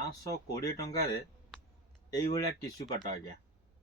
520 टंकार ये टिश्यू काट आज्ञा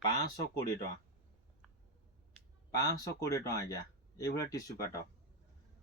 520 टका 520 टका आज्ञा ये टिश्यू काट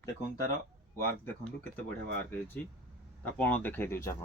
देखो तार वर्क देखो केते बढ़िया वर्क है पण देखा दूचे आप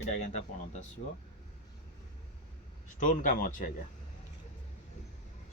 आज्ञा पण आसो स्टोन काम अच्छे आज्ञा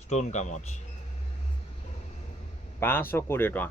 स्टोन काम अच्छे 520 टका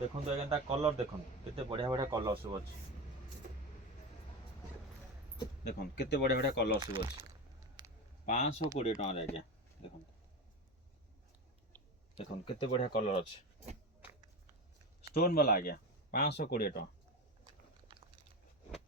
देखो आज्ञा कलर देखो केते बढ़िया बढ़िया कलर सब अच्छे देखो केते बढ़िया बढ़िया कलर सब अच्छे 520 टका आज्ञा देखो देखो केते बढ़िया कलर अच्छे स्टोन वाला आज्ञा 520 टका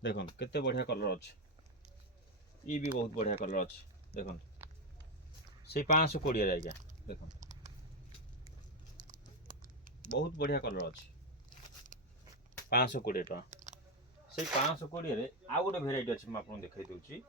देखो केते बढ़िया कलर अच्छे ये भी बहुत बढ़िया कलर अच्छे देखो से 520 आज्ञा देखो बहुत बढ़िया कलर अच्छे 520 टका से 520 आउ गोटे भेराइटी अच्छे मुझे देखा दूसरी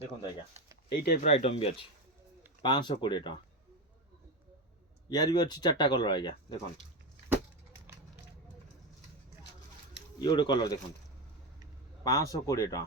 देखो आज्ञा यही टाइप आइटम भी अच्छे 520 टका यार भी अच्छी 4टा कलर आज्ञा देखो ये गोटे कलर देखो 520 टका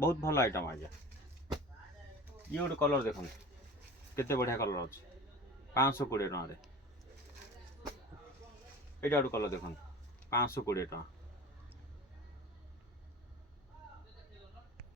बहुत भल आइटम आज्ञा ये गोटे कलर देखो केते बढ़िया कलर अच्छे 520 टका ये गोटे कलर देखो 520 टका